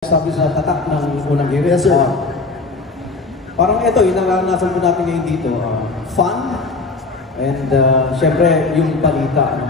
Sabi sa tatak ng unang hirit. Yes, sir. Parang ito, yung naranasan po natin ngayon dito. Fun, and syempre yung balita.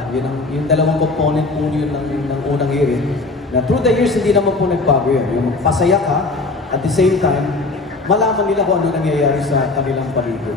Yung dalawang component po yun ng unang hirit. Na through the years, hindi naman po nagbago yun. Yung pasaya ka, at the same time, malaman nila kung ano nangyayari sa kanilang paligid.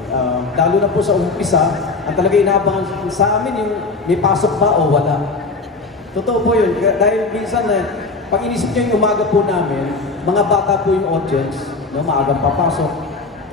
Lalo na po sa umpisa, ang talaga inaabangan sa amin yung may pasok ba o wala. Totoo po yun. Dahil minsan pag inisip nyo yung umaga po namin, mga bata po yung audience, no, maagang papasok.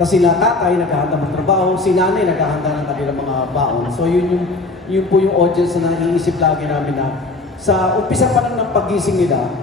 Kasi sila tatay naghahanda ng trabaho, si nanay naghahanda ng kanilang mga baon. So yun po yung audience na naiisip lagi namin na sa umpisa pa lang ng pagising nila,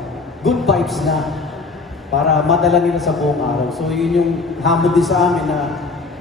good vibes na para madala nila sa buong araw. So yun yung hamon din sa amin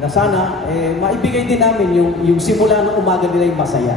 na sana maibigay din namin yung simula ng umaga nila yung masaya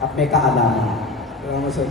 at may kaalaman.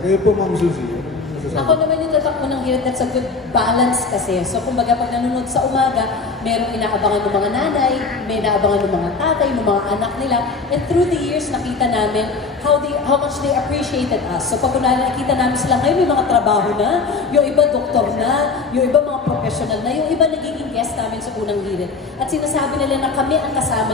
Kayo po, Ma'am Suzy. Ako naman yung tatak mo ng hirit at sa good balance kasi. So kumbaga pag nanonood sa umaga, merong inaabangan ng mga nanay, may inaabangan ng mga tatay, ng mga anak nila. And through the years, nakita namin how much they appreciated us. So pag nakita namin sila ngayon, may mga trabaho na, yung iba doktor na, yung iba mga professional na, yung iba nagiging guest namin sa unang hirit. At sinasabi nila na kami ang kasama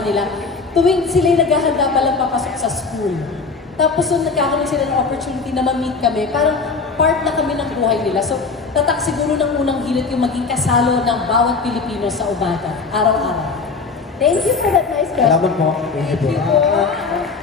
nila tuwing sila'y naghahanda palang papasok sa school. Tapos nung nagkakaroon sila ng opportunity na ma-meet kami, parang part na kami ng buhay nila. So, tatak siguro ng unang hirit yung maging kasalo ng bawat Pilipino sa umaga, araw-araw. Thank you for that nice question. Salamat po. Thank you po.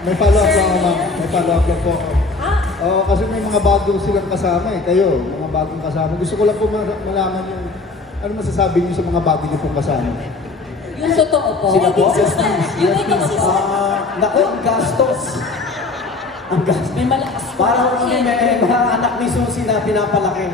May follow-up lang, Ma'am. May follow-up lang po. Kasi may mga bagong silang kasama Kayo, mga bagong kasama. Gusto ko lang po malaman yung ano masasabi niyo sa mga bago niyo pong kasama. Yung totoo po. Sila po? Yung totoo po. Naku, ang gastos. Ang gastos. May malakas po. Parang may mga anak ni Susie na pinapalaki.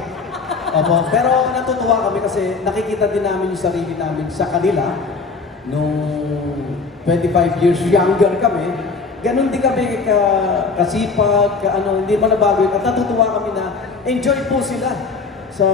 Opo. Pero natutuwa kami kasi nakikita din namin yung sarili namin sa kanila nung 25 years younger kami. Ganon din kami kasipag, hindi man nabago yun. At natutuwa kami na enjoy po sila sa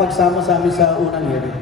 pagsama sa amin sa unang hirit.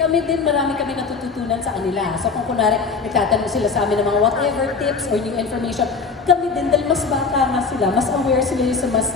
Kami din, marami kami natututunan sa kanila. So kung kunwari, nagtatanong sila sa amin ng mga whatever tips or new information, kami din, dahil mas bata nga sila, mas aware sila yung sa mas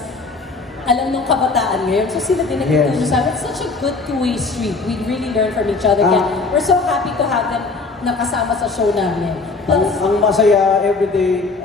alam ng kabataan ngayon. So sila din nagtutulong sa amin. It's such a good two-way street. We really learn from each other. We're so happy to have them nakasama sa show namin. Ang masaya everyday,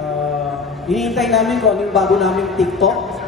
hinihintay namin kung anong bago naming TikTok.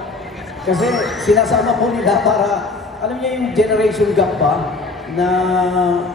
Kasi sinasama po nila para, alam niya yung generation gap pa, na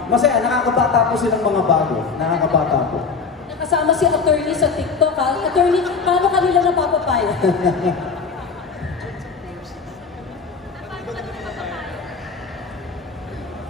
masaya, nakakabata po silang mga bago. Nakakabata po. Nakasama si attorney sa TikTok, ha? Attorney, paano kanila napapapaya?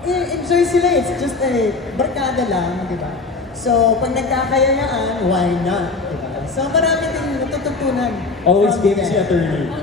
Enjoy sila, it's just barkada lang, di ba? So, pag nagkakayayaan, why not? Diba? So, marami din natututunan. Always game si attorney.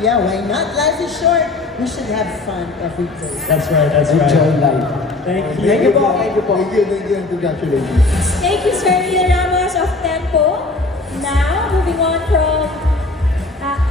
Yeah, why not? Life is short. We should have fun every day. That's right, that's right. Enjoy life. Thank you. Thank you po. Thank you po. Thank you, and congratulations. Thank you, Sir Ian Ramos of Tempo. Now, moving on from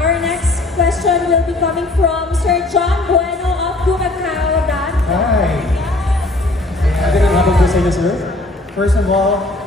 our next question will be coming from Sir John Bueno of Bumagao. Hi. Magandang hapon po sa inyo, sir. First of all,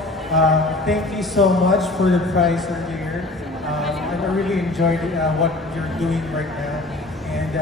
thank you so much for the prize earlier. I really enjoyed what you're doing right now. And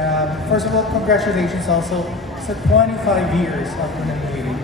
first of all, congratulations also sa 25 years of Unang Hirit.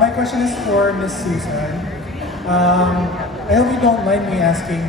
My question is for Ms. Susan. I hope you don't mind me asking.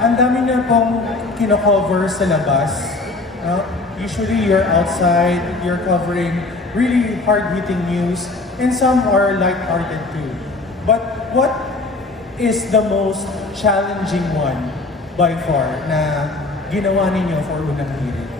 Ang dami na pong kino-cover sa labas. Usually you're outside, you're covering really hard-hitting news, and some are light-hearted too. But what is the most challenging one by far na ginawa ninyo for Unang Hirit?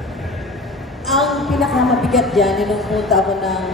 Ang pinakamabigat dyan, yung nung punta ako ng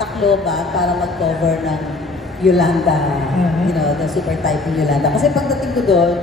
Tacloban para mag-cover ng Yolanda, you know, the super typhoon Yolanda. Kasi pagdating ko doon,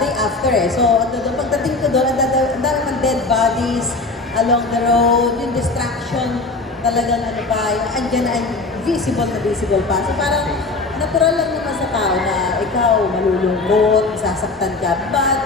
day after So pagdating ko doon, ang dami ng dead bodies along the road, yung distraction, talagang yung andyan na visible pa. So parang natural lang naman sa tao na ikaw malulungkot, sasaktan ka. But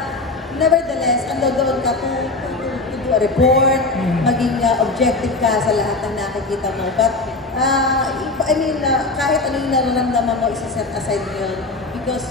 nevertheless, doon ka to do a report, maging objective ka sa lahat ng nakikita mo. But kahit ano yung nararamdaman mo, isa-set aside mo yun because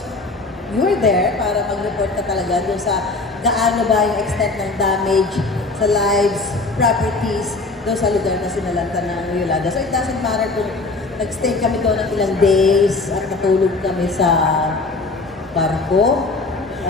you were there para mag-report ka talaga doon sa gaano ba yung extent ng damage sa lives, properties, doon sa lugar na sinalanta ng Yolanda. So it doesn't matter kung nag-stay kami doon ng ilang days at natulog kami sa barko,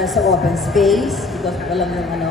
sa open space, because walang yung ano.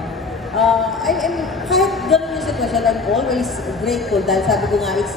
Kahit ganun yung sitwasyon, I'm always grateful dahil sabi ko nga, it's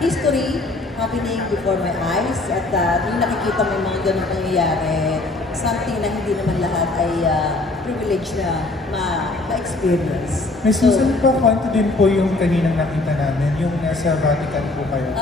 history happening before my eyes at yung nakikita mo yung mga ganun nangyayari, something na hindi naman lahat ay privilege na ma-experience. Miss Susan, kwento din po yung kaninang nakita namin, yung nasa Vatican po kayo.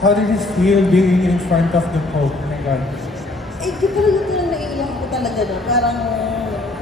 How did it feel being in front of the Pope? Oh my God. Di pala yung naiiyak ko talaga no? Parang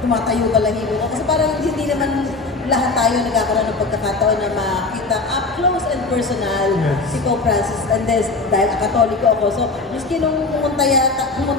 tumatayo balahibo ko. Kasi parang hindi naman lahat tayo nagkakaroon ng pagkakataon na makita up close and personal si Pope Francis. And then, dahil Katoliko ako, so miski nung pumunta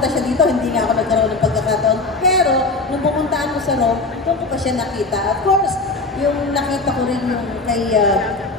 siya dito, hindi nga ako nagkaroon ng pagkakataon. Pero, nung pumuntaan ko sa Rome, doon ko pa siya nakita. Of course, yung nakita ko rin yung kay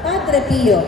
Padre Pio.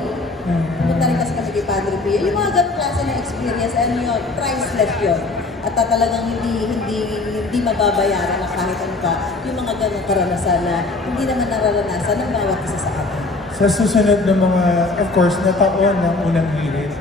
Pumunta rin kasi kami kay Padre Pio. Yung mga ganong klase ng experience, ano yun, priceless yun. At talagang hindi mababayaran na kahit ano pa yung mga ganong karanasan na hindi naman nararanasan ng bawat isa sa atin. Sa susunod na mga, of course, na taon ng unang hirit,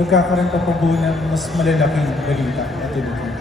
magkakaroon pa po ng mas malalaking balita na tinutuloy.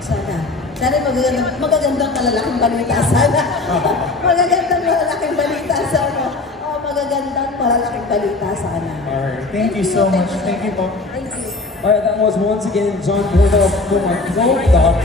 Sana. Sana magagandang malalaking balita. Sana. Magagandang malalaking balita. Sana. Magagandang malalaking balita. Sana. Alright. Thank you so much. Thank you po. Thank you. Alright, that was once again John Bueno of Kumagkaw.com.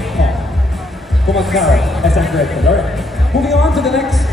Kumagkaw, as I'm corrected. Alright. Moving on to the next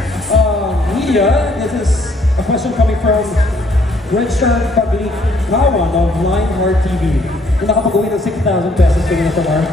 media. This is a question coming from Richard Paglikawan of Lionheart TV. Kung nakapag-uwi ng 6,000 pesos tingin from our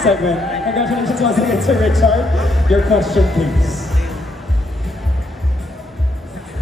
segment. Congratulations once again, Sir Richard. Your question, please.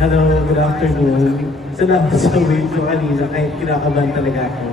Hello, good afternoon. Salamat sa wait ko kanina, kahit kinakabahan talaga ako.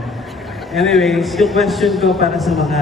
Anyways, yung question ko para sa mga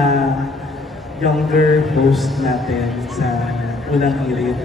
younger host natin sa unang hirit.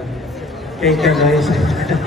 Kay Kaloy.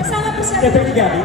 Kasama po sa... Kay Gabby.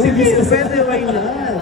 Sige, pwede, why not?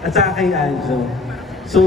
At saka kay Aljo. So,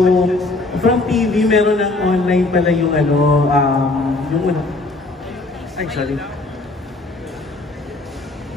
from TV, meron ng online pala yung ano, yung unang... Ay, sorry.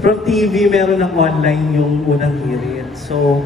From TV, meron ng online yung unang hirit. So,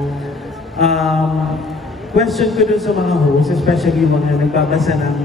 question ko dun sa mga hosts, especially yung mga nagbabasa ng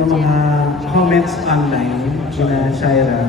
mga comments online, na Shaira.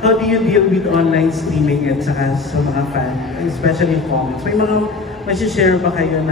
How do you deal with online streaming at saka sa mga fan, especially comments? May mga masishare ba kayo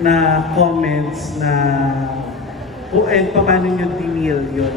na comments na and paano nyo dinil yun?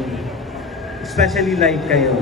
Especially live kayo.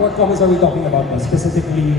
What comments are we talking about? Specifically,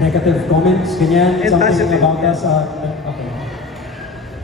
negative comments, ganyan? Something about us? Okay.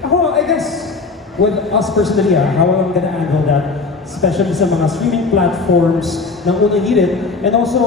Ako, I guess, with us personally, how I'm gonna handle that, especially sa mga streaming platforms ng unang hirit, and also,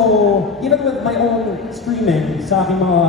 even with my own streaming sa aking mga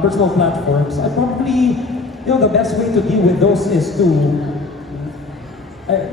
personal platforms, I probably, the best way to deal with those is to,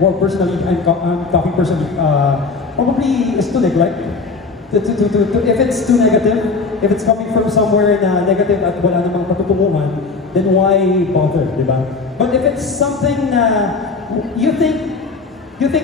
well, personally, I'm talking personally, probably is to neglect. If it's too negative, if it's coming from somewhere na negative at wala namang patutunguhan, then why bother, di ba? But if it's something na you think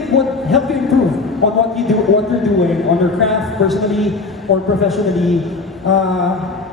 would help you improve on what you're doing on your craft, personally or professionally,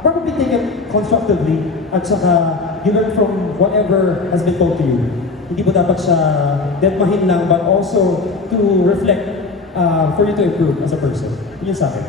probably take it constructively at saka you learn from whatever has been told to you. Hindi mo dapat siya deadmahin lang, but also to reflect for you to improve as a person. Yun sa akin.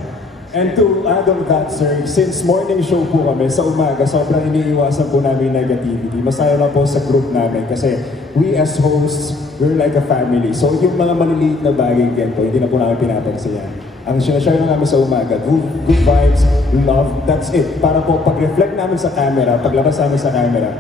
And to add on that, sir, since morning show po kami sa umaga, sobrang iniiwasan po namin negativity. Masaya lang po sa group namin kasi we as hosts, we're like a family. So yung mga maliliit na bagay din po, hindi na po namin pinapansin yan. Ang sinashare na namin sa umaga, good vibes, love, that's it. Para po pag-reflect namin sa camera, paglabas namin sa camera,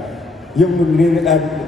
yung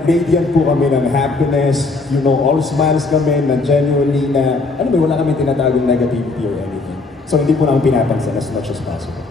radiant po kami ng happiness, all smiles kami na genuinely na, wala kami tinatagong negativity or anything. So hindi po namin pinapansin as much as possible.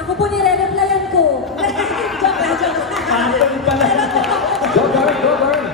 Ako po nire-replyan ko. Joke lang. Go burn!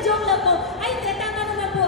Joke lang po. Ay, tama naman po,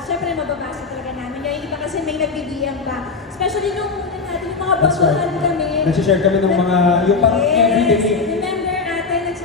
syempre mababasa talaga namin. Yung iba kasi may nag-BBM pa. Especially nung yung mga baguhan kami. Nag-share kami ng mga, yung parang everyday. Remember,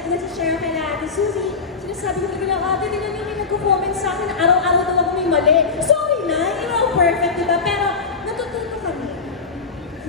nag-share kay Ate Suzy. Sinasabi ko nila, ate, nila yung nagko-comment sa akin na araw-araw daw ako may mali. Sorry na, hindi mo ako perfect, di ba? Pero natututo kami.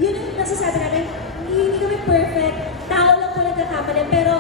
Yun yung nasasabi namin, hindi kami perfect, tao lang po nagkakamali, pero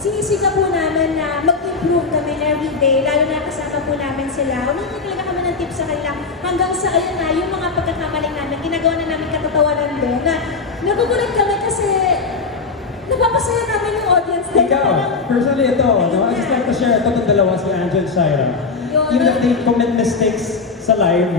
sinisika po namin na mag-improve kami every day, lalo na kasama po namin sila. Humingi talaga kami ng tips sa kanila hanggang sa ayun na, yung mga pagkakamali namin, ginagawa na namin katatawanan din na nagugulat kami kasi napapasaya namin yung audience din. Ikaw, personally ito, no? I just like to share ito itong dalawa, si Angel and Shaira. Even if they commit mistakes sa live,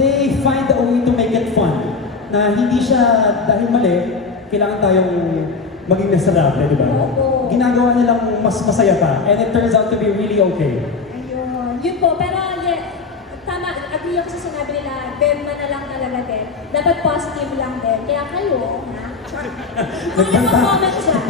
they find a way to make it fun. Na hindi siya dahil mali, kailangan tayong maging miserable, di ba? Ginagawa nilang mas masaya pa, and it turns out to be really okay. Ayun. Yun po, pero tama, agree ako sa sinabi nila, Berma na lang talaga din. Dapat positive lang din. Kaya kayo, ha? Kung yung mag-comment dyan.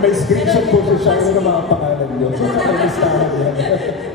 May screenshot po sa Shaira na mga pangalan nyo.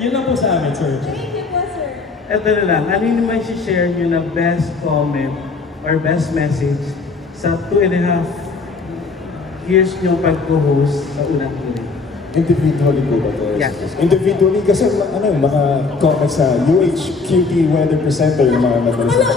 Yun lang po sa amin, sir. Thank you po, sir. Ito na lang, ano yung naman share nyo na best comment or best message sa 2.5 years nyo pag-co-host sa unang hearing? Individually po ba ito? Yes. Individually kasi mga comments sa UHQT weather presenter yung mga madalas na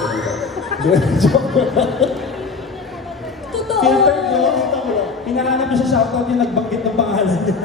Totoo. Filter nyo, hinahanap niyo sa shoutout yung nagbanggit ng pangalan niya.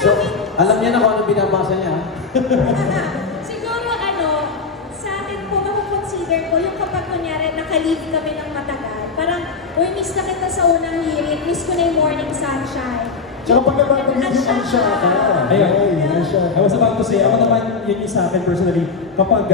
So, alam niya na kung ano binabasa niya. Siguro sa akin po, makukonsider ko yung kapag kunyari naka-leave kami ng matagal. Parang, uy, miss na kita sa unang hirit, miss ko na yung morning sunshine. Tsaka pag naman yung siya ka. Ayun. I was about to say, ako naman yun yung sa akin personally, kapag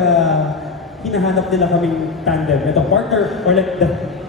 hinahanap nila kaming tandem, ito partner or like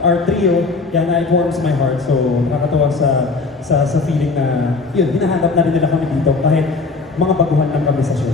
our trio, yan, it warms my heart. So, nakakatawa sa feeling na, yun, hinahanap na rin nila kami dito kahit mga baguhan lang kami sa show.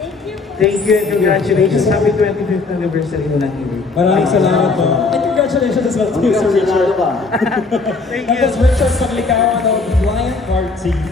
Thank you. Thank you and congratulations. Happy 25th anniversary unang hearing. Maraming salamat po. And congratulations as well to Sir Richard. Thank That you. was Richard Paglikawan of Lion Art TV.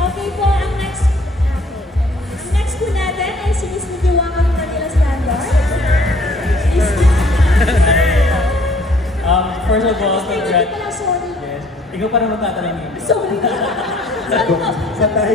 Okay po, ang next po natin ay si Miss Nidiwaka ng Manila Standard. First of all, Hindi pala, sorry. Yes. Ikaw pa naman tatanungin. Sorry. Sorry po. Patay.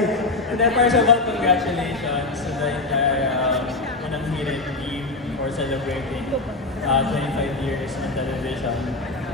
And then first of all, congratulations to the entire unang hirit team for celebrating 25 years on television.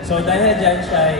So dahil dyan siya ay...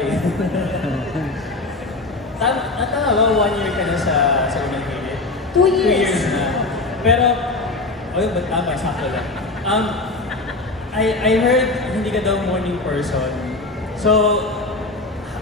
Tama ba, 1 year ka na sa unang hirit? 2 2 years. years na. Pero, ba't tama, sakto lang. I heard hindi ka daw morning person. So,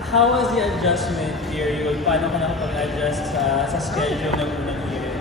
how was the adjustment period? Paano ka nakapag-adjust sa schedule ng unang hirit?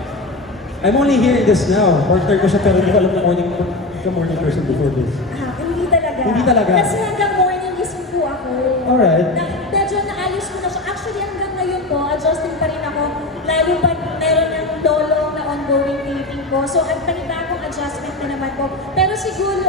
I'm only hearing this now. Partner ko siya pero hindi ko alam na morning person before this. Hindi talaga. Hindi talaga. Kasi hanggang morning gising po ako. Alright. Medyo naayos ko na siya. Actually, hanggang ngayon po, adjusting pa rin ako. Lalo pa meron ng dolo na ongoing taping ko. So, ang panibagong adjustment na naman po. Pero siguro,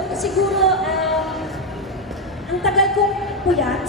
ang tagal kong puyat.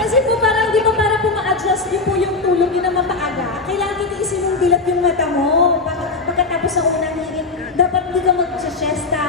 Kasi po parang, di ba para po ma-adjust niyo po yung tulog yun na mapaaga, kailangan titiisin mong dilat yung mata mo. Pagkatapos sa unang hirit, dapat hindi ka mag-siesta,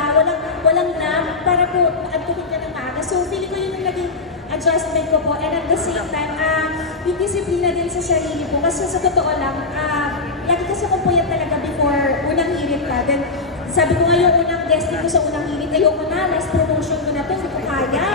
walang nap, para po antukin ka ng maaga. So, feeling ko yun yung naging adjustment ko po. And at the same time, yung disiplina din sa sarili po. Kasi sa totoo lang, lagi kasi akong puyat talaga before unang hirit pa. Then, sabi ko nga yung unang guesting ko sa unang hirit, ayoko na, last promotion ko na to, hindi ko kaya.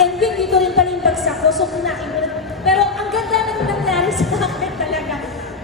And dito rin pa rin bagsak ko, so kunain ko na. Pero ang ganda na nangyari sa akin talaga.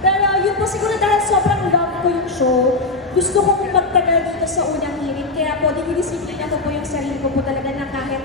Pero yun po siguro dahil sobrang love ko yung show, gusto kong magtagal dito sa unang hirit. Kaya po, dinidisiplina ko po yung sarili ko po talaga na kahit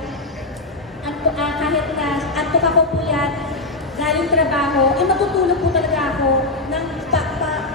na antok ako puyat, galing trabaho, matutulog po talaga ako ng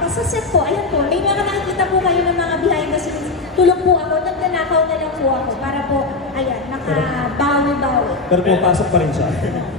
sa set po, ayan po, may mga nakikita po kayo ng mga behind the scenes, tulog po ako, nagdanakaw na lang po ako para po, ayan, makabawi-bawi. Pero pumapasok pa rin siya.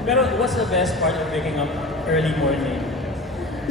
Pero what's the best part of waking up early morning?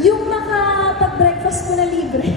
Yung makapag-breakfast ko na libre.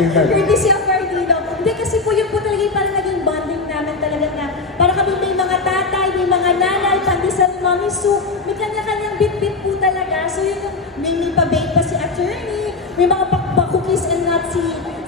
Courtesy of Cardino. Hindi, kasi po yun po talaga yung parang naging bonding namin talaga na para kami may mga tatay, may mga nanay, pandesal mommy, so may kanya-kanyang bit-bit po talaga. So yun yung may pa-bake pa si attorney, may mga pa-cookies and nuts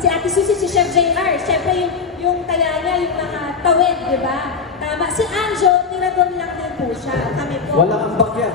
si Ate Susie, si Chef JR. Siyempre yung taya niya, yung mga tawid, di ba? Tama. Si Anjo, tirador lang din po siya. Kami po. Walang ambak yan.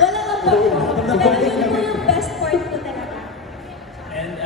Walang ambak po. Pero yun po yung best part ko talaga. And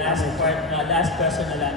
last question na lang.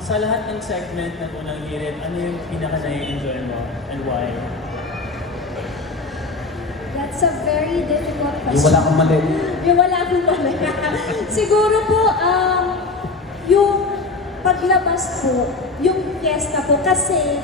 Sa lahat ng segment ng unang hirit, ano yung pinaka-na-enjoy mo and why? That's a very difficult question. Yung wala kang mali. Yung wala akong mali. Siguro po, yung paglabas po, yung fiesta po, kasi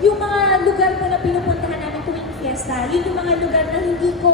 yung mga lugar po na pinupuntahan namin tuwing fiesta, yun yung mga lugar na hindi ko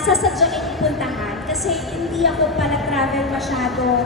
sasadyain puntahan. Kasi hindi ako pala travel masyado.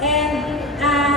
And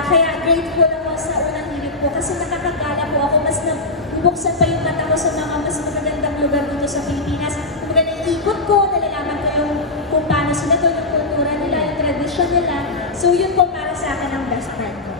kaya grateful ako sa unang hirit po kasi nakakagala po ako, mas nabuksan pa yung mata ko sa mga mas magagandang lugar dito sa Pilipinas. Kung ikot ko, nalalaman ko yung kung paano sila to, yung kultura nila, yung tradisyon nila. So yun po para sa akin ang best part ko.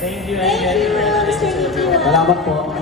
Thank you, Thank you, Mr. Nikki. Salamat po.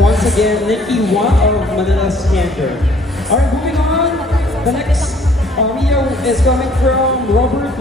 Once again, Nikki Wang of Manila Scandal. Alright, moving on. The next video is coming from Robert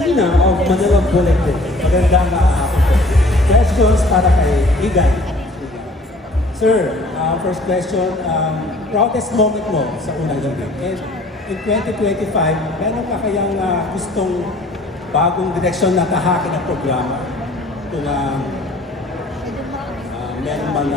Tina of Manila Bulletin. Magandang questions para kay Igan. Sir, first question, proudest moment mo sa unang hirit. And in 2025, meron ka kayang gustong bagong direksyon na tahakin ng programa? Kung meron bang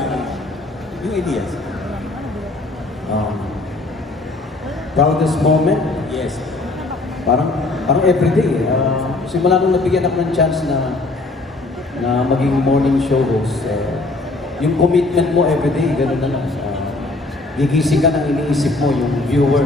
new ideas? Proudest moment? Yes. Parang everyday. Simula nung nabigyan ako ng chance na maging morning show host, yung commitment mo everyday, gano'n na lang. Gigising ka ng iniisip mo, yung viewer.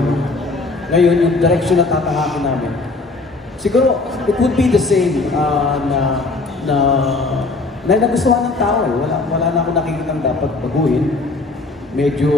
Ngayon, yung direction na tatahakin namin. Siguro, it would be the same na nagustuhan ng tao. Wala na ako nakikitang dapat baguhin. Medyo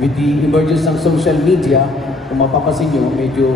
with the emergence ng social media, kung mapapasin nyo, medyo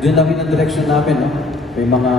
doon na rin ang direction namin. No? May mga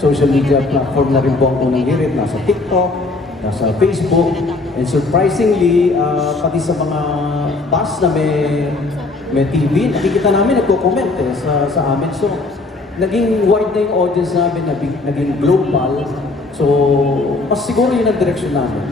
social media platform na rin po ang unang hirit. Nasa TikTok, nasa Facebook, and surprisingly, pati sa mga bus na may TV, nakikita namin nagko-comment sa amin. So, naging wide na yung audience namin, naging global. So, mas siguro yun ang direction namin.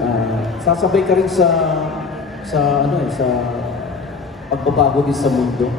Sasabay ka rin sa pagbabago din sa mundo.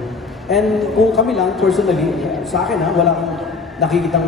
And kung kami lang, personally, sa akin wala akong nakikitang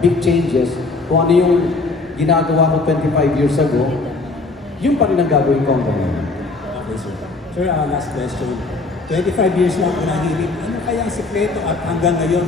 big changes. Kung ano yung ginagawa ko 25 years ago, yun pa rin ang gagawin ko hanggang ngayon. Okay, sir. Sir, last question. 25 years na unang hirit. Ano kaya ang sikreto at hanggang ngayon,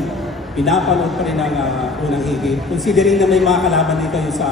pinapanood pa rin ang unang hirit? Considering na may mga kalaban din kayo sa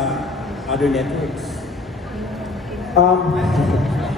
other networks.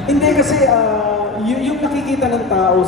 Hindi kasi yung nakikita ng tao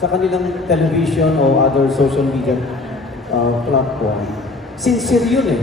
sa kanilang television o other social media platform, sincere yun eh.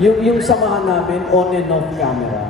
Yung samahan namin on and off camera.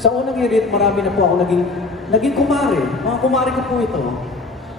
Sa unang hirit, marami na po ako naging kumare. Mga kumare ko po ito.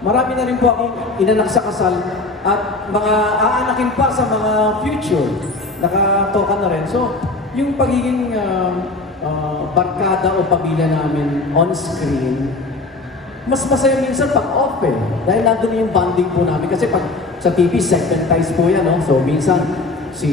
Marami na rin po akong inanak sa kasal at mga aanakin pa sa mga future. Nakatoka na rin. So, yung pagiging barkada o pamilya namin on screen, mas masaya minsan pag off eh. Dahil nandun yung bonding po namin. Kasi pag sa TV, segmentized po yan. No? So minsan, si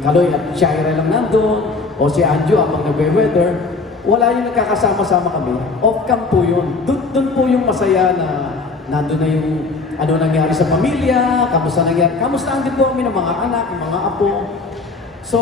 Kaloy at Shaira lang nandun, o si Anjo habang nagwe-weather, wala yung nagkakasama-sama kami. Off-cam po yun. Doon po yung masaya na nandun na yung ano nangyari sa pamilya, kamusta nangyari. Kamusta din po kami ng mga anak, ng mga apo. So,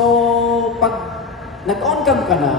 pag nag-on-cam ka na,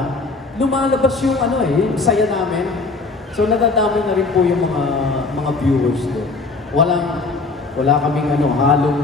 lumalabas yung yung saya namin. So nadadami na rin po yung mga viewers doon. Wala kaming halong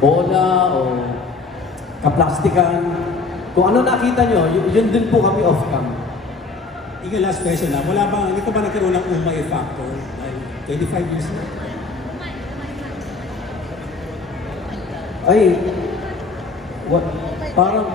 bola o kaplastikan. Kung ano nakita nyo, yun din po kami off-cam. Ika, last question na. Hindi ka ba nagkaroon ng umay factor? 25 years na. Parang,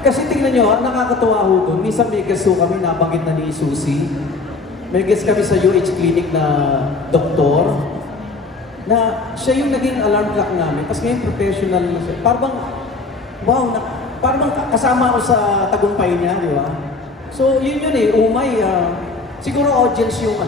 kasi tingnan nyo, nakakatuwa ho doon. Minsan may guest kami, nabanggit na ni Susie. May guest kami sa UH Clinic na doktor, na siya yung naging alarm clock namin. Tapos ngayon professional na siya. Parang, wow, parang kasama ako sa tagumpay niya, di ba? So yun eh, umay. Siguro audience yung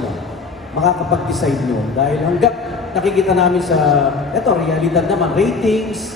makakapag-decide nyo. Dahil hanggang nakikita namin sa, realidad naman, ratings,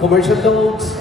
commercial loads,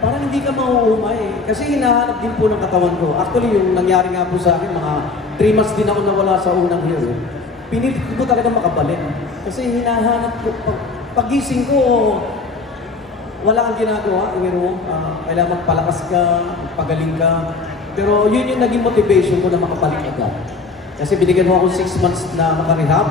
parang hindi ka mauumay. Kasi hinahanap din po ng katawan ko. Actually, yung nangyari nga po sa akin, mga 3 months din ako nawala sa unang hirit. pinilit ko talaga makabalik. Kasi hinahanap ko, pagising ko, wala kang ginagawa, pero kailangan magpalakas ka, magpagaling ka. Pero yun yung naging motivation ko na makabalik agad. Kasi binigyan mo ako 6 months na makarehab.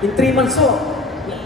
In 3 months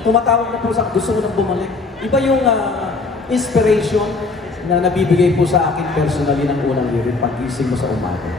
tumatawag na po sa gusto ko nang bumalik. Iba yung inspiration na nabibigay po sa akin personally ng unang hirit pagising mo sa umaga.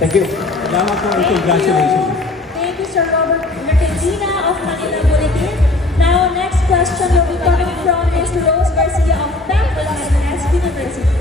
Thank you. Salamat po, congratulations. Thank you, Sir Robert Mercadina of Manila Bulletin. Now, next question will be coming from Ms. Rose Garcia of Bangladesh University.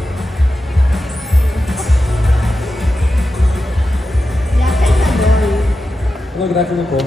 Hello, good afternoon po.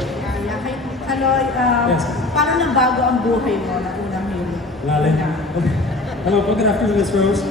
Aloy, Yes. paano nabago ang buhay mo na unang hirit? Lalim. Hello po, good afternoon, Ms. Rose.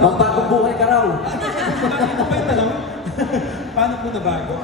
Magbagong buhay ka raw. Ito pa yung tanong. Paano po nabago?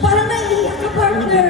Parang naiiyak ka, partner.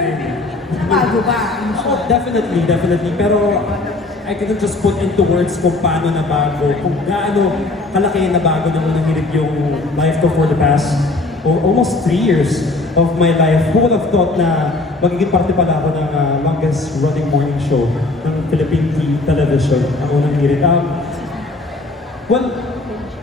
Bago ba? Oh, definitely. Pero I cannot just put into words kung paano nabago, kung gaano kalaki na bago na unang hirit yung life ko for the past almost 3 years of my life. Who would have thought na magiging parte pala ako ng longest running morning show ng Philippine television, ang unang hirit. Well,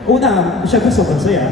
una, syempre sobrang saya.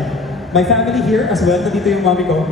My family here as well, nandito yung mami ko.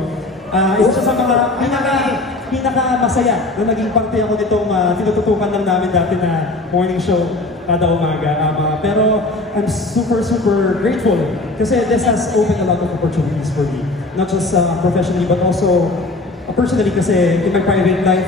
Isa sa mga pinaka masaya na naging parte ako nitong tinututukan lang namin dati na morning show kada umaga. Pero I'm super grateful kasi this has opened a lot of opportunities for me. Not just professionally but also personally kasi in my private life,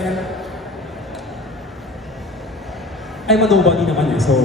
I'm a nobody naman eh. So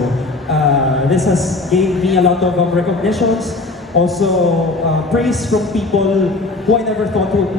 this has gave me a lot of recognitions, also praise from people who I never thought would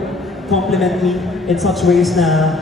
compliment me in such ways na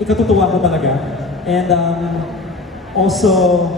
ikatutuwa ko talaga. And also,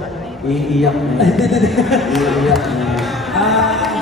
iiyak na. Iiyak na.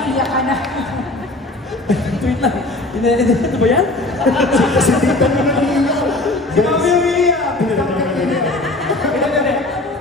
Iiyak ka na. Tweet na. Ito ba yan? Kasi dito na nag-iiyak. Si Mami yung iiyak!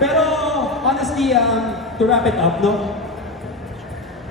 Pero honestly, to wrap it up, no?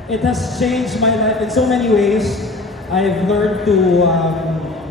It has changed my life in so many ways. I've learned to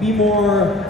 be more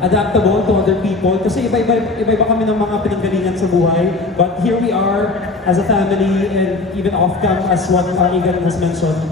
adaptable to other people kasi iba-iba kami ng mga pinanggalingan sa buhay. But here we are as a family and even off-cam as what Igan has mentioned.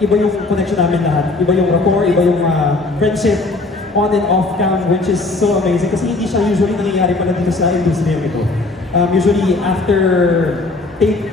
Iba yung connection namin lahat. Iba yung rapport, iba yung friendship on and off-cam which is so amazing kasi hindi siya usually nangyayari pala dito sa industriya ito. Usually after tape,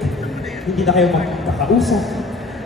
hindi na kayo magkakausap.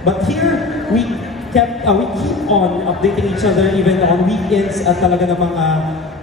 But here, we keep on updating each other even on weekends at talaga namang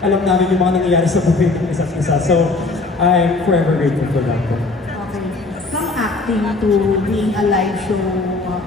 alam namin yung mga nangyayari sa buhay ng isa't isa. So, I'm forever grateful for that. Okay. From acting to being a live show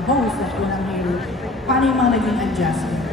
host at unang hirit, paano yung mga naging adjustment?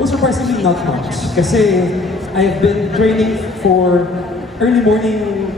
Well, surprisingly not much. Kasi I've been training for early morning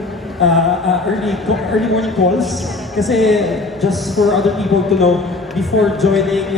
calls. Kasi just for other people to know, before joining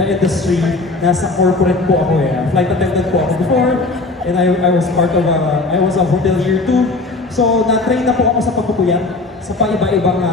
the industry, nasa corporate po ako eh. Flight attendant po ako before, and I was part of I was a hotelier too. So na-train na po ako sa pagpupuyat sa pa-iba-ibang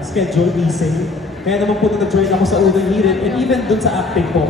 schedule, leasing. Kaya naman po na nag-join ako sa unang hirit, and even dun sa acting po,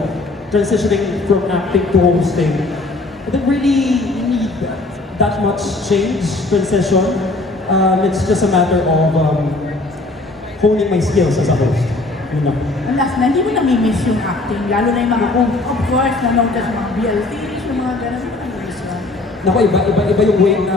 transitioning from acting to hosting. I didn't really need that much change, transition. It's just a matter of honing my skills as a host. Yun lang. Ang last na, hindi mo nami-miss yung acting, lalo na yung mga, of course, nanood ka sa mga BLTs, yung mga gano'n, hindi mo nami-miss yun. Naku, iba yung way na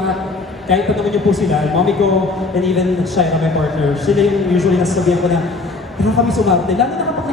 kahit tanongin niyo po sila, mami ko, and even Shaira, my partner, sila yung usually nasasabihan ko na nakakamiss umarte. Lalo na kapag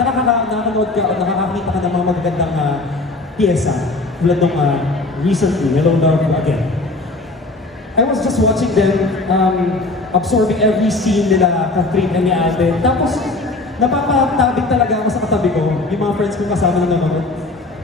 nakakanood ka o nakakakita ka ng mga magagandang pyesa, tulad nung recently, Hello Love Again. I was just watching them absorbing every scene nila, Catherine and ni Alden. Tapos, napapatabig talaga ako sa katabi ko. Yung mga friends ko kasama na nanonood.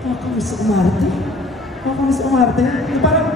Nakakamiss umarte. Nakakamiss umarte. Parang,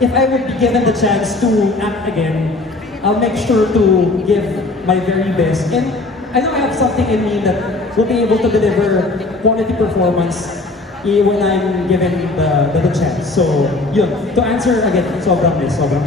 if I would be given the chance to act again, I'll make sure to give my very best. And I know I have something in me that will be able to deliver quality performance when I'm given the chance. So, yun. To answer again, sobrang miss ko po.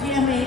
GMA,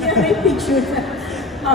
GMA picture na.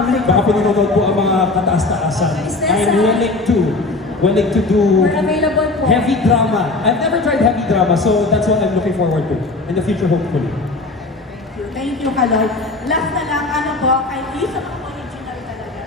Baka pinanonood po ang mga kataas-taasan. I'm willing to do We're available po. heavy drama. I've never tried heavy drama, so that's what I'm looking forward to in the future, hopefully. Thank you, Kaloy. Last na lang, ano po, kay isa ng original talaga.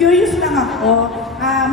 Curious lang ako,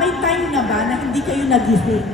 may time na ba na hindi kayo nagising?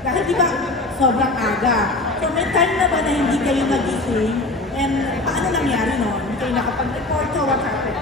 Dahil di ba, sobrang aga. So may time na ba na hindi kayo nagising? And paano nangyari no? Hindi kayo nakapag-report so what happened?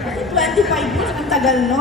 Kasi 25 years, ang tagal no?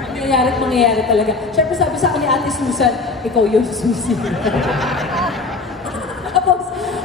Mangyayari at mangyayari talaga. Siyempre sabi sa akin ni Ate Susan, ikaw yung susi. Tapos,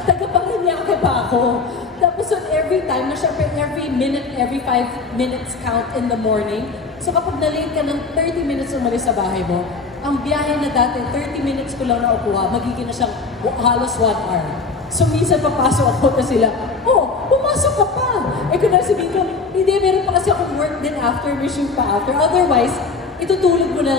tagapanghinyake pa ako. Tapos every time, na syempre every minute, every 5 minutes count in the morning. So kapag na-late ka ng 30 minutes umalis sa bahay mo, ang biyahe na dati, 30 minutes ko lang naukuha, magiging na siyang halos 1 hour. So minsan papasok ako na sila, oh, pumasok ka pa! Eh kung nasabihin ko, hindi, meron pa kasi akong work din after, may shoot pa after. Otherwise, itutulog mo na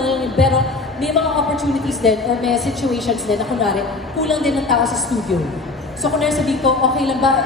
lang. Pero may mga opportunities din or may situations din na kunwari, kulang din ng tao sa studio. So kung nasabihin ko, okay lang ba,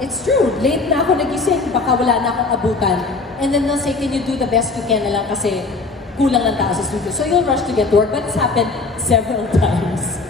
it's true, late na ako nagising, baka wala na akong abutan. And then they'll say, can you do the best you can na lang kasi kulang ng tao sa studio. So you'll rush to get to work, but it's happened several times.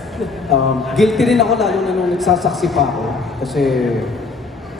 Guilty rin ako lalo na nung nagsasaksi pa ako kasi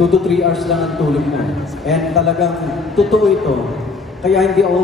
2 to 3 hours lang ang tulog mo. And talagang totoo ito. Kaya hindi ako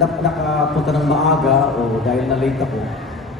nakapunta ng maaga o dahil na late ako.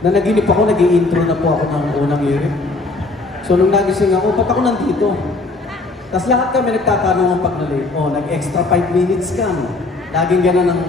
Nanaginip ako, nag-i-intro na po ako ng unang year. So nung nagising ako, ba't ako nandito? Tapos lahat kami nagtatanong pag na-late. Oh, nag-extra 5 minutes ka. No? Laging gano'n ang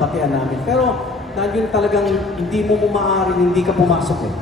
batian namin. Pero laging talagang hindi mo maaaring hindi ka pumasok eh.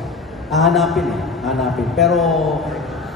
Hahanapin. Pero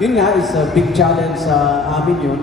yun nga is a big challenge sa amin yun.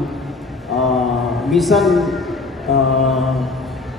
Minsan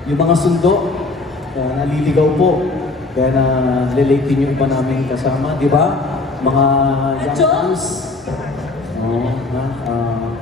yung mga sundo, naliligaw po. Kaya na-late din yung iba namin kasama, di ba? Mga young ones.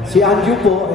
Si Andrew po,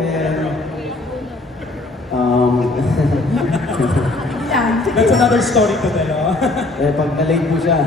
That's another story to tell, oh. Pag na-late po siya,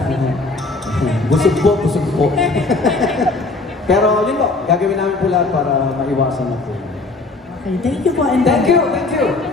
busog po. Pero yun po, gagawin namin po lahat para maiwasan na po. Okay, thank you po. And Thank you.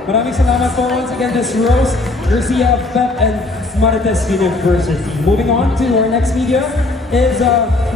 Maraming salamat po once again, this Rose Garcia of PEP and Marites University. Moving on to our next media is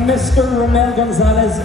Mr. Romel Gonzalez,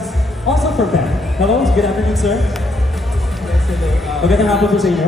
also from PEP. Hello, good afternoon, sir. Yes, hello. Magandang hapon po sa inyo.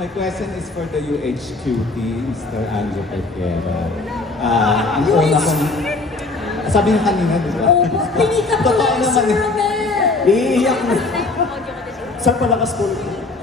My question is for the UHQT, Mr. Anjo Perquera. Ang una kong... Sabi na kanina, di ba? Oh, pinika po lang, Sir Romel! Iiyak na. Sir, palakas po.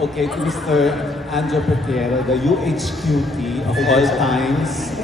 Okay, to Mr. Anjo Perquera, the UHQT of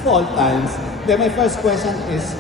all times. Then my first question is,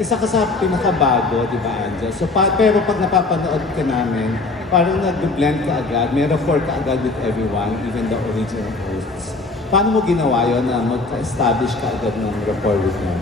isa ka sa pinakabago, di ba, Anjo? So, pero pag napapanood ka namin, parang nag-blend ka agad, may rapport ka agad with everyone, even the original hosts. Paano mo ginawa yun na magka-establish ka agad ng rapport with them?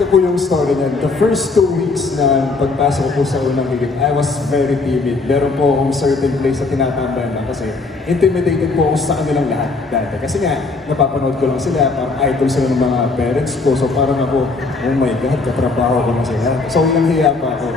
Ito po yung story niyan. The first 2 weeks na pagpasok ko po sa unang hilig, I was very timid. Meron po akong certain place na tinatambayan lang kasi intimidated po ako sa kanilang lahat dati. Kasi nga, napapanood ko lang sila, parang idol sila ng mga parents ko. So parang ako, oh my God, katrabaho ko na sila. So nanghiya pa ako.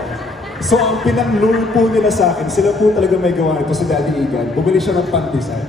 So ang pinang-lure po nila sa akin, sila po talaga may gawa nito, si Daddy Igan. Bumili siya ng pandesal.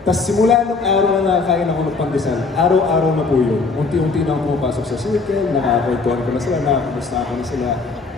Tapos simula nung araw na nakakain ako ng pandesal, araw-araw na po yun. Unti-unti na ako pumapasok sa circle, nakakakwentuhan ko na sila, nakakamusta ako na sila.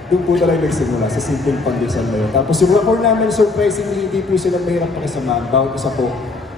Doon po talaga nagsimula sa simpleng pandesal na yun. Tapos yung rapport namin, surprisingly, hindi po sila mahirap pakisamahan. Bawat isa po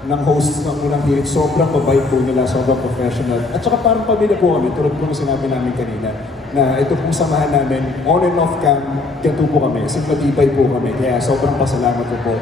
ng hosts ng unang hirit, sobrang mabait po nila, sobrang professional. At saka parang pamilya po kami, tulad po na sinabi namin kanina, na ito pong samahan namin, on and off cam, ganito po kami, kasi matibay po kami. Kaya sobrang pasalamat po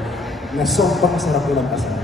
na sobrang sarap po ng kasama.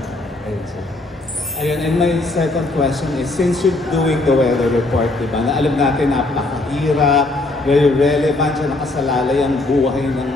Ayun, and my second question is, since you're doing the weather report, di ba, na alam natin napakahirap, very relevant, siya nakasalalay ang buhay ng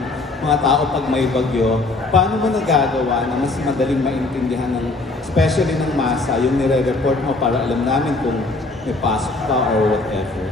mga tao pag may bagyo, paano mo nagagawa na mas madaling maintindihan ng, especially ng masa, yung nire-report mo para alam namin kung may pasok pa or whatever?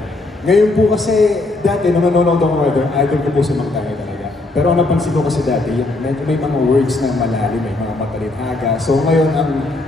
Ngayon po kasi, dati nung nanonood ako ng weather, idol ko po si Mang Tangi talaga. Pero ang napansin ko kasi dati, may mga words na malalim, may mga matalinhaga. So ngayon,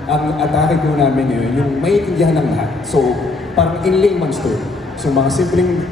ang atake po namin ngayon, yung maiintindihan ng lahat. So parang in layman's term. So mga simpleng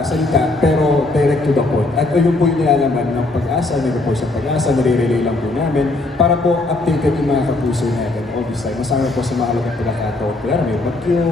salita, pero direct to the point. At yun po yung nilalaman ng Pag-asa, meron po sa Pag-asa, nare-relay lang po namin para po updated yung mga kapuso natin all this time. Masama po sa mga alagang pagkakataon. Kaya may bagyo,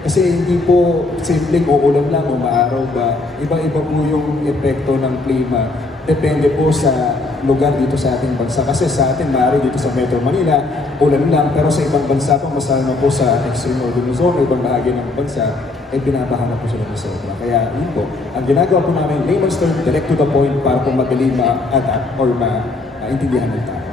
kasi hindi po simpleng uulan lang o maaraw ba. Iba-iba po yung epekto ng klima. Depende po sa lugar dito sa ating bansa. Kasi sa atin, maaari dito sa Metro Manila, ulan lang. Pero sa ibang bansa po, masama po sa extreme northern zone, ibang bahagi ng bansa, binabahan na po sila ng sobra. Kaya yun po, ang ginagawa po namin, layman's term, direct to the point para po madali ma-adapt or ma-intindihan ng tao.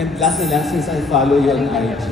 And last na lang, since I follow you on IG,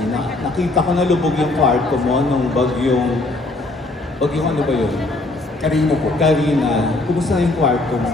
nakita ko na lubog yung kwarto mo nung bagyong ano ba yun? Karina po. Karina. Kumusta yung kwarto mo?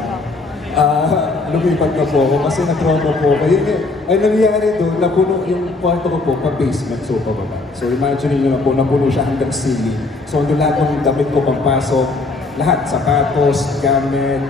Lumipat na po ako kasi nag-trauma po ako. Yun, ay nangyari doon, napuno yung kwarto ko po, pa-basement, so pababa. So imagine nyo na po, napuno siya hanggang ceiling. So doon lahat ng damit ko pagpasok, lahat, sapatos, gamit,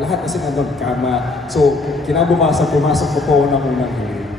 lahat kasi nandun, kama. So kinabukasan, pumasok ko po ng unang hiling.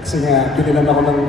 Kasi nga, binilan ako ng,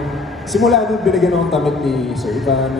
simula doon, binigyan ako ng damit ni Sir Ivan,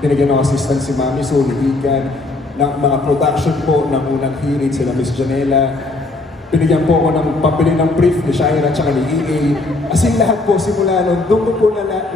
binigyan ako assistant si Mami, so Igan, ng mga production po ng unang hirit sila Miss Janela. Binigyan po ako ng pambili ng brief ni Shaira at ni EA. As in lahat po simula noon, doon ko po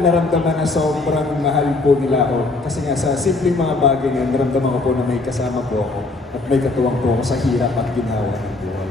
naramdaman na sobrang mahal po nila ako. Kasi nga sa simpleng mga bagay na naramdaman ko po na may kasama po ako at may katuwang po ako sa hirap at ginawa ng buhay.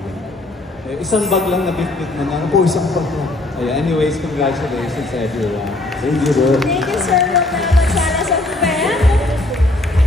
Isang bag lang na bit-bit mo na. Po, isang bag lang. Anyways, congratulations everyone. Thank you, bro. Thank you, sir. Huwag na magsala sa pen.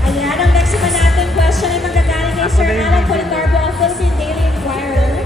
Ayan, ang next pa natin question ay magagaling kay Sir Alan Policarpo of Philippine Daily Inquirer.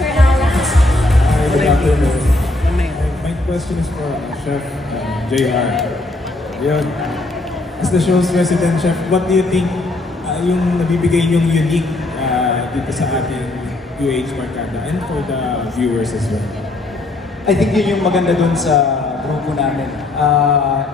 Sir Alan. Hi, good afternoon. My question is for Chef JR. Yun. As the show's resident chef, what do you think yung nabibigay yung unique dito sa ating UH Barkada and for the viewers as well? I think yun yung maganda dun sa grupo namin.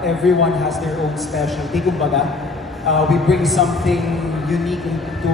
Everyone has their own specialty. Kumbaga, we bring something unique to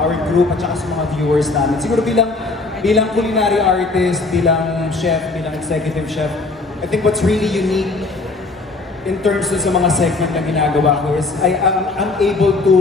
our group at saka sa mga viewers namin. Siguro bilang culinary artist, bilang chef, bilang executive chef, I think what's really unique in terms sa mga segment na ginagawa ko is I'm able to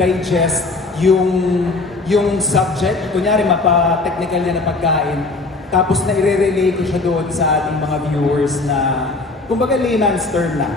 digest yung subject, kunyari mapa-technical niya na pagkain, tapos na i-relay ko siya doon sa ating mga viewers na, kumbaga layman's term na.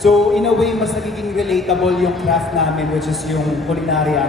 So in a way, mas nagiging relatable yung craft namin, which is yung culinarya.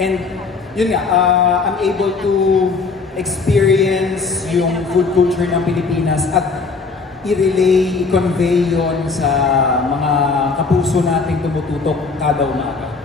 And yun nga, I'm able to experience yung food culture ng Pilipinas at i-relay, i-convey yun sa mga kapuso nating tumututok kada umaga.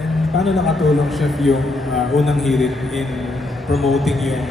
And paano nakatulong, Chef, yung unang hirit in promoting yung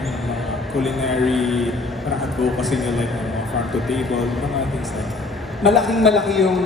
culinary parang advocacy nyo, like farm to table, mga things like that? Malaking-malaki yung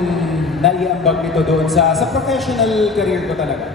naiambag nito doon sa professional career ko talaga.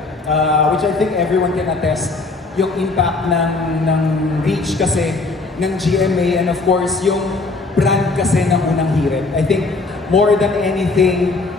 Which I think everyone can attest, yung impact ng reach kasi ng GMA and of course yung brand kasi ng unang hirit. I think more than anything,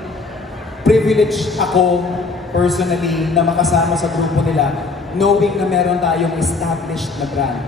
privileged ako personally na makasama sa grupo nila knowing na meron tayong established na brand,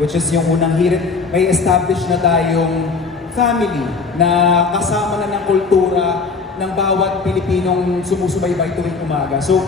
which is yung unang hirit. May established na tayong family na kasama na ng kultura ng bawat Pilipinong sumusubaybay tuwing umaga. So,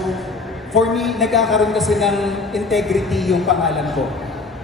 for me, nagkakaroon kasi ng integrity yung pangalan ko.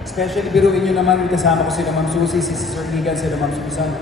Especially, biruin nyo naman, kasama ko sila Ma'am Susie, si Sir Ligan, sila Ma'am Susan,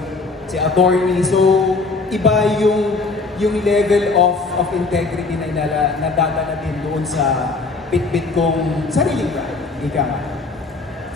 si Attorney. So, iba yung level of integrity na nadadala din doon sa bit-bit kong sariling brand. Ika.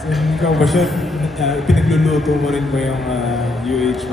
So, ikaw ba, Chef, pinagluluto mo rin ba yung UH?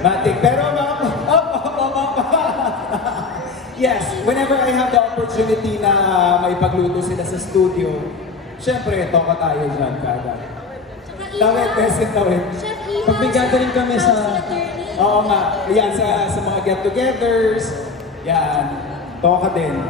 Matik. Pero, yes, whenever I have the opportunity na maipagluto sila sa studio, syempre, toka tayo dyan kada. Tawid, besin tawid. Pag may gathering kami sa... Oo nga, yan sa mga get-togethers, yan, toka din.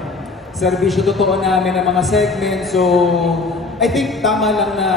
Servisyo totoo namin ng mga segment, so I think tama lang na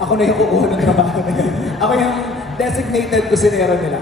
ako na yung kukuha ng trabaho na yan. Ako yung designated kusinero nila.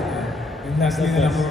And lastly na lang po,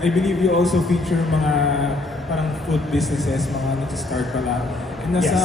I believe you also feature mga parang food businesses, mga nag-start pa lang. And nasa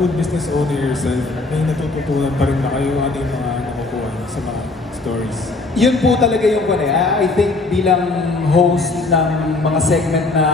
food business owner yourself, may natututunan pa rin na kayo, ano yung mga nakukuha? sa mga stories. Yun po talaga yung I think bilang host ng mga segment na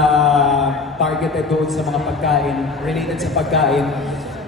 targeted doon sa mga pagkain, related sa pagkain.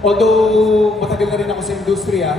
Although matagal na rin ako sa industriya,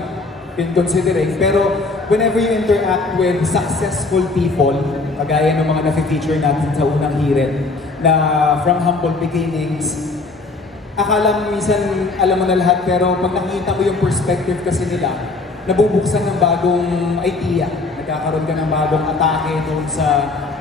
been considering, pero whenever you interact with successful people, kagaya ng mga na-feature natin sa unang hirit, na from humble beginnings, akala mo minsan alam mo na lahat, pero pag nakita mo yung perspective kasi nila, nabubuksan ng bagong idea. Nagkakaroon ka ng bagong atake doon sa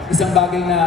isang bagay na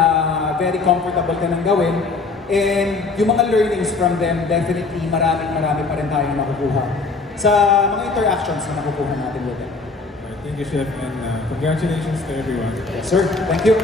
very comfortable ka nang gawin. And yung mga learnings from them, definitely marami pa rin tayong nakukuha sa mga interactions na nakukuha natin with them. Thank you, Chef, and congratulations to everyone. Yes, sir. Thank you.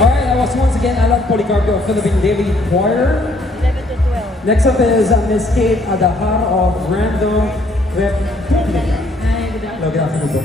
Alright, that was once again Alan Policarpio of Philippine Daily Choir. 11 to 12. Next up is Miss Kate Adahar of Random Republic. Hi, good afternoon. Hello, good afternoon po.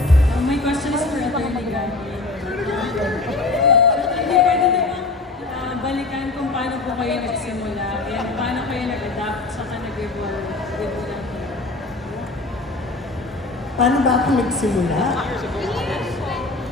My question is for Attorney Gabby. Hindi pwede naman balikan kung paano po kayo nagsimula and paano kayo nag-adapt saka nag-evolve with Ulan. Paano ba ako nagsimula?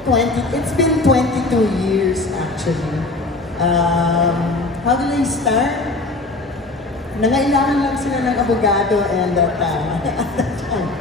It's been 22 years actually. How did I start? Nangailangan lang sila ng abogado and at that time.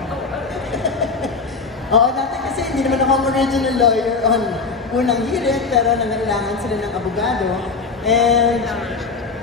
Oo, dati kasi hindi naman ako original lawyer on unang hirit, pero nangailangan sila ng abogado. And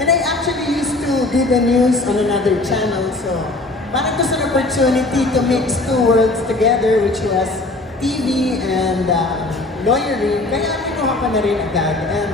I actually used to do the news on another channel, so parang it was an opportunity to mix two worlds together, which was TV and lawyering, kaya kinuha ko na rin agad. And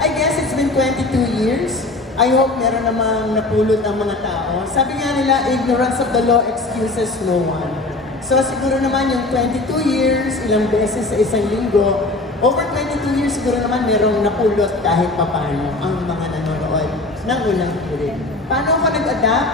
I guess it's been 22 years. I hope meron namang napulot ang mga tao. Sabi nga nila, ignorance of the law excuses no one. So siguro naman yung 22 years, ilang beses sa isang linggo, over 22 years siguro naman merong napulot kahit papano ang mga nanonood ng unang hirit. Paano ako nag-adapt?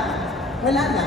Wala na.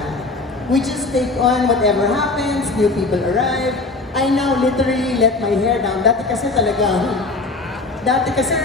We just take on whatever happens, new people arrive. I now literally let my hair down. Dati kasi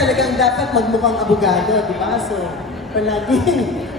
talagang dapat magmukhang abogado, di ba? So,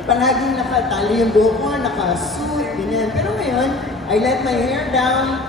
palaging nakatali yung buhok ko, naka-suit, ganyan. Pero ngayon, I let my hair down,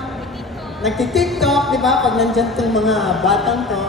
nagti-TikTok, di ba? Pag nandyan tong mga batang to.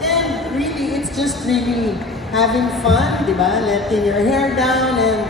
And really, it's just really having fun, di ba? Letting your hair down and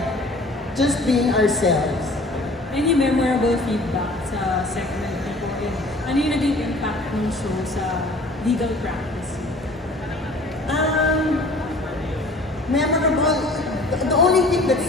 just being ourselves. Any memorable feedback sa segment niyo po? Ano yung naging impact ng show sa legal practice? Memorable. The only thing that's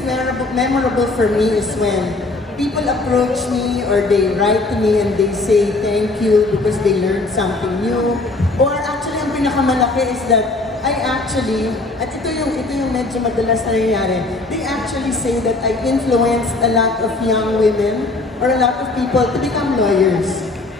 memorable for me is when people approach me or they write to me and they say thank you because they learned something new. Or actually, ang pinakamalaki is that I actually, at ito yung medyo madalas na nangyayari, they actually say that I influenced a lot of young women or a lot of people to become lawyers.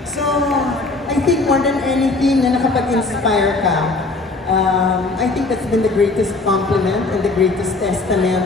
So, I think more than anything na nakapag-inspire ka, I think that's been the greatest compliment and the greatest testament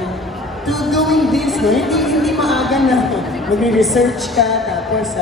to doing this. No? Hindi maaga na magre-research ka, tapos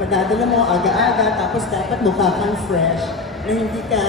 padadala mo aga-aga, tapos dapat mukha kang fresh, na hindi ka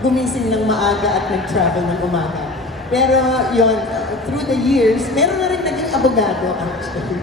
gumising ng maaga at nag-travel ng umaga. Pero yun, through the years, meron na rin naging abogado actually.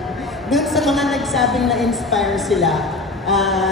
Doon sa mga nagsabing na-inspire sila,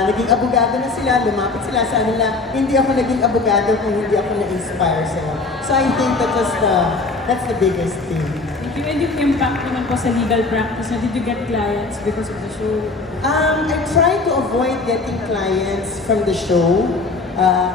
naging abogado na sila, lumapit sila sa nila, hindi ako naging abogado kung hindi ako na-inspire sila. So I think that's the biggest thing. Thank you. And yung impact naman po sa legal practice, did you get clients because of the show? I try to avoid getting clients from the show.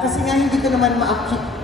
Kasi nga hindi ko naman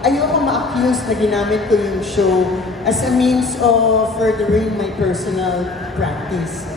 ayoko ma-accuse na ginamit ko yung show as a means of furthering my personal practice.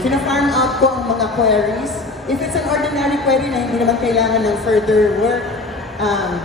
Pina-farm out ko ang mga queries. If it's an ordinary query na hindi naman kailangan ng further work,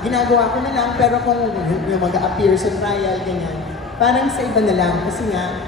ginagawa ko na lang. Pero kung yung mag-appear sa trial, ganyan, parang sa iba na lang. Kasi nga,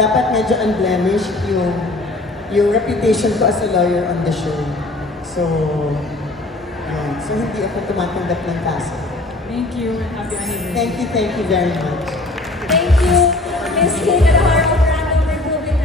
dapat medyo unblemished yung reputation ko as a lawyer on the show. So, yun. So hindi ako tumatanggap ng kaso. Thank you and happy anniversary. Thank you very much. Thank you, Ms. Kate Adahar of Random Republic.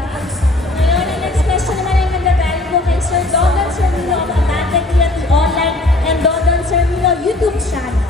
Ngayon, ang next question naman ay nagdadali po kay Sir Dodon Sermino of Amante Creative Online and Dodon Sermino YouTube channel.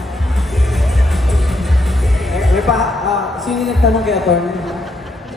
Sino nagtanong kay Atty?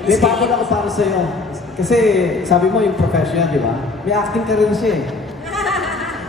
May papod ako para sa'yo. Kasi sabi mo yung professional, di ba? May acting ka rin siya eh.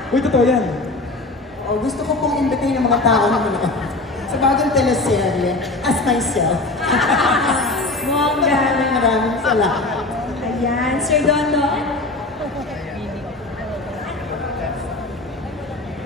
Uy, totoo yan. Oh, gusto ko pong imbitahin ng mga tao na mga sa bagong teleserye as myself. Maraming salamat. Ayan, Sir Don Don.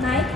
Mike,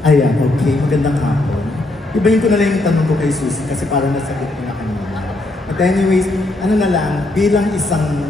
Ayan, okay. Magandang hapon. Ibahin ko na lang yung tanong ko kay Susie kasi parang nasagot ko na kanina. But anyways, ano na lang, bilang isang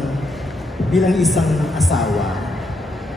asawa,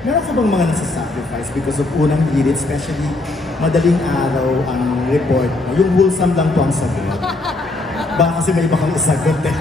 meron ka bang mga nasa-sacrifice because of unang hirit, especially madaling araw ang report mo? Yung wholesome lang po ang sagot. Baka kasi may iba kang isagot eh.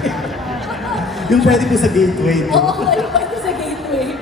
Yung pwede po sa gateway. Oo, pwede sa gateway.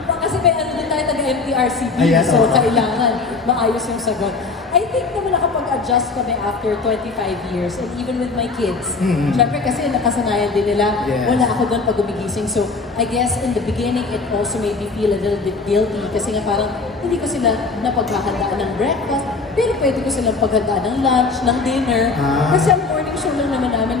Kasi may ano din tayo taga-MTRCB, Ayan, so oo. kailangan maayos yung sagot. I think naman nakapag-adjust kami after 25 years and even with my kids. Mm-hmm. Siyempre kasi nakasanayan din nila, Yes. wala ako doon pag gumigising. So I guess in the beginning, it also made me feel a little bit guilty kasi nga parang hindi ko sila napaghahandaan ng breakfast, pero pwede ko silang paghandaan ng lunch, ng dinner. Kasi ang morning show lang naman namin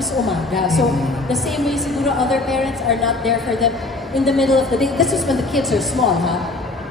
is umaga. So the same way siguro other parents are not there for them in the middle of the day. This is when the kids are small, ha?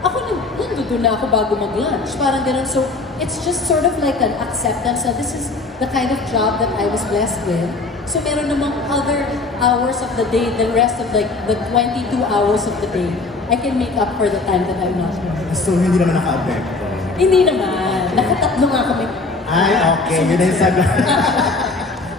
Ako nandun na ako bago mag-lunch. Parang ganun. So, it's just sort of like an acceptance na this is the kind of job that I was blessed with. So, meron namang other hours of the day, the rest of like the 22 hours of the day, I can make up for the time that I'm not working. So, hindi naman naka-apekto? Hindi naman. Nakatatlo nga kami. Ay, okay. Yun na yung sagot.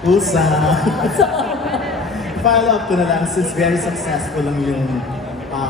Usa. Follow up ko na lang, since very successful lang yung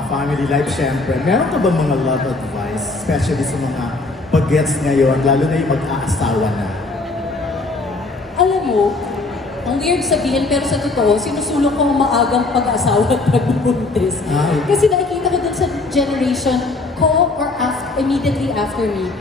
family life, syempre. Meron ka ba mga love advice, especially sa mga pag-gets ngayon, lalo na yung mag-aasawa na? Alam mo, ang weird sabihin, pero sa totoo, sinusulong ko ang maagang pag-asawa at pagbubuntis. Kasi nakikita ko dun sa generation ko or immediately after me,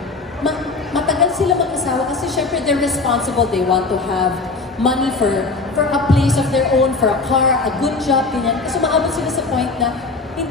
matagal sila mag-asawa kasi syempre they're responsible. They want to have money for a place of their own, for a car, a good job, ganyan. So maabot sila sa point na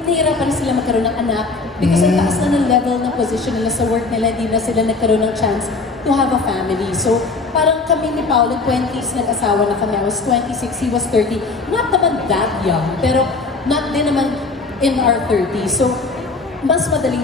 nahihirapan na sila magkaroon ng anak because ang taas na ng level ng position nila sa work nila, hindi na sila nagkaroon ng chance to have a family. So, parang kami ni Paolo, 20s, nag-asawa na kami. I was 26, he was 30. Not naman that young, pero not din naman in our 30s. So, mas madaling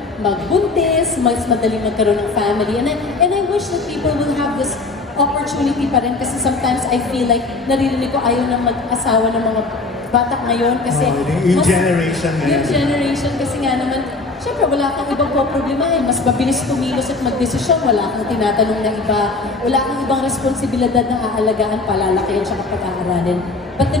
magbuntis, mas madaling magkaroon ng family. And I wish that people will have this opportunity pa rin kasi sometimes I feel like naririnig ko ayaw na mag-asawa ng mga bata ngayon kasi yung generation ngayon. Yung generation kasi nga naman, syempre wala kang ibang problemahin. Mas mabilis kumilos at magdesisyon. Wala kang tinatanong na iba. Wala kang ibang responsibilidad na aalagaan, palalakihan siya kapag aaralin. But the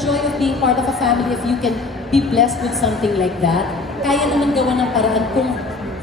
joy of being part of a family, if you can be blessed with something like that, kaya naman gawa ng paraan kung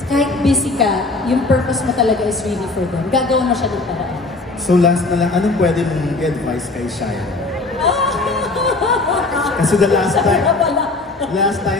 kahit busy ka, yung purpose mo talaga is really for them. Gagawa mo siya ng paraan. So last na lang, anong pwede mong advice kay Shira? Kasi the last time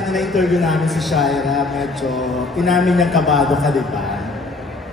na na-interview namin si Shira, medyo inamin niyang kabado ka, di ba?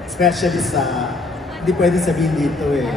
Especially sa, hindi pwede sabihin dito eh.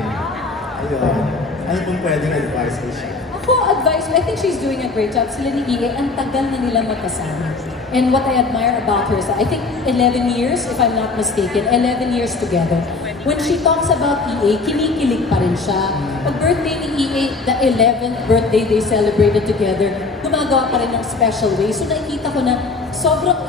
Ayun. Ano pong pwedeng advice kay Shira? Ako, advice, I think she's doing a great job. Sila ni EA, ang tagal na nila magkasama. And what I admire about her is that I think 11 years, if I'm not mistaken, 11 years together. When she talks about EA, kinikilig pa rin siya. Pag birthday ni EA, the 11th birthday they celebrated together, gumagawa pa rin ng special way. So nakikita ko na sobrang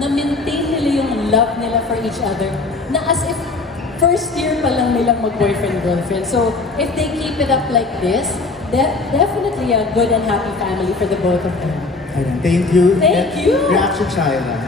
na-maintain nila yung love nila for each other. Na as if first year pa lang nilang mag-boyfriend-girlfriend. So if they keep it up like this, definitely a good and happy family for the both of them. Thank you. Thank you. Reaction, Shira.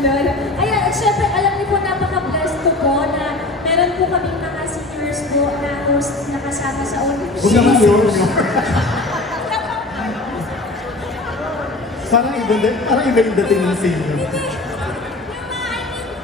Hello. Ayan, syempre, alam niyo po, napaka-blessed ko po na meron po kaming mga seniors po na host na kasama sa audition. Huwag naman yun. Parang iba yung dating ng senior. Hindi.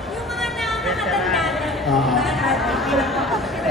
Yung mga nakakatanda na.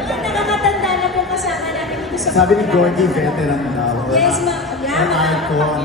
Nakakatanda na po kasama natin dito sa Sabi ni Gorgie, veteran na. Yes, ma'am. Yeah, mga icon.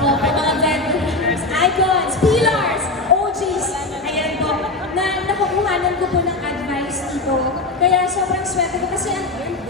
mga veterans, icons, pillars, OGs. Ayan po. Na nakukuhanan ko po ng advice dito. Kaya sobrang swerte ko kasi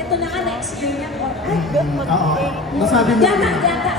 ito na nga next year na po. Oo. Nasabi mo. Yata.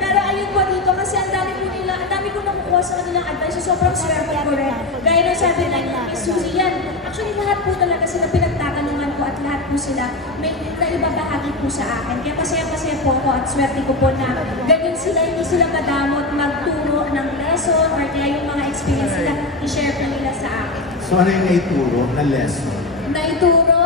Pero ayun po dito kasi ang dami ko nakukuha po sa kanilang advice. Sobrang swerte ko rin. Gaya nung sabi na Miss Suzy yan. Actually, lahat po talaga sila pinagtatanungan ko at lahat po sila may naibabahagi po sa akin. Kaya masaya-masaya po ako at swerte ko po na ganun sila, hindi sila madamot magturo ng lesson or kaya yung mga experience nila, i-share po nila sa akin. So ano yung naituro na lesson? Naituro,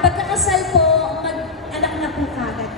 pagkakasal po, mag-anak na po kagad.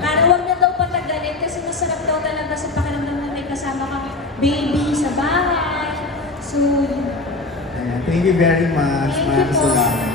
Para huwag na daw patagalin kasi masarap daw talaga sa pakiramdam na may kasama kang baby sa bahay. So, Ayan, thank you very much. Maraming salamat.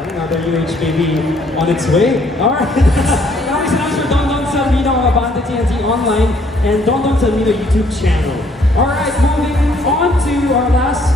Another UH baby on its way. Alright. Maraming salamat sa Dondon Salmino of Abante TNT Online and Dondon Salmino YouTube channel. Alright, moving on to our last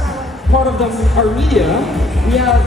part of our media. We have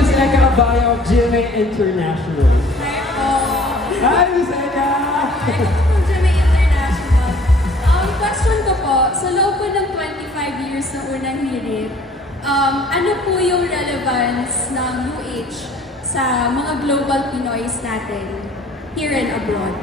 Miss Eka Abaya of GMA International. Hi, Miss Eka! From GMA International. Question ko po, sa loob po ng 25 years na unang hirit, ano po yung relevance ng UH sa mga global Pinoys natin here and abroad?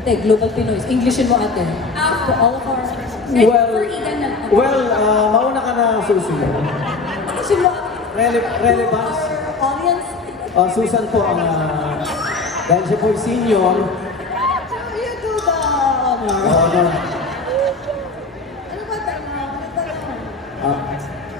Ate, global Pinoys. Englishin mo ate. For all of our... Mauna ka na susunod. Englishin mo Relevance. audience. Susan po ang... dahil siya po senior. You do the honor. Ano ba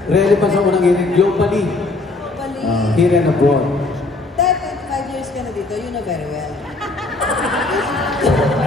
Relevance ang unang hirit globally. Here and abroad. Dahil 25 years ka na dito, you know very well.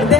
Hindi,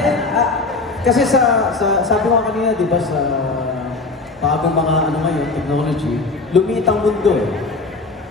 kasi sabi ko kanina, di ba, sa pagong mga ngayon, technology, lumiit ang mundo eh.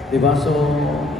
Di ba? So,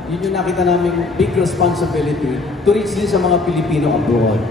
yun yung nakita namin big responsibility to reach din sa mga Pilipino abroad.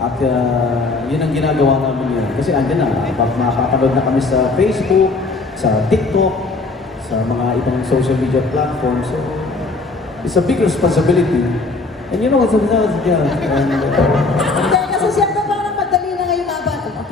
At yun ang ginagawa namin yun. Kasi andyan na, makakapanood na kami sa Facebook, sa TikTok, sa mga ibang social media platforms. So, it's a big responsibility. And you know what's the result? Hindi, kasi siyempre parang madali na ngayon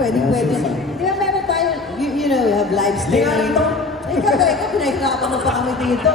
pwede na. Di ba meron tayo, you know, we have live streaming. Ikaw, pinahirapan mo pa kami dito.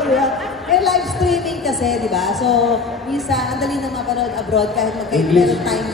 May live streaming kasi, di ba? So, minsan, ang dali na mapanood abroad kahit magkailan time.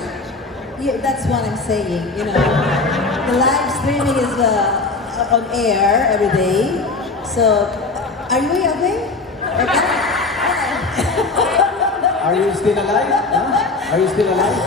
Yeah, that's what I'm saying, you know. The live streaming is on air every day. So, are you okay? Are you still alive? Huh? Are you still alive?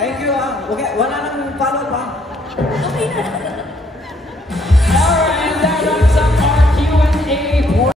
Thank you. Okay, wala nang follow-up. Okay na. Alright, and that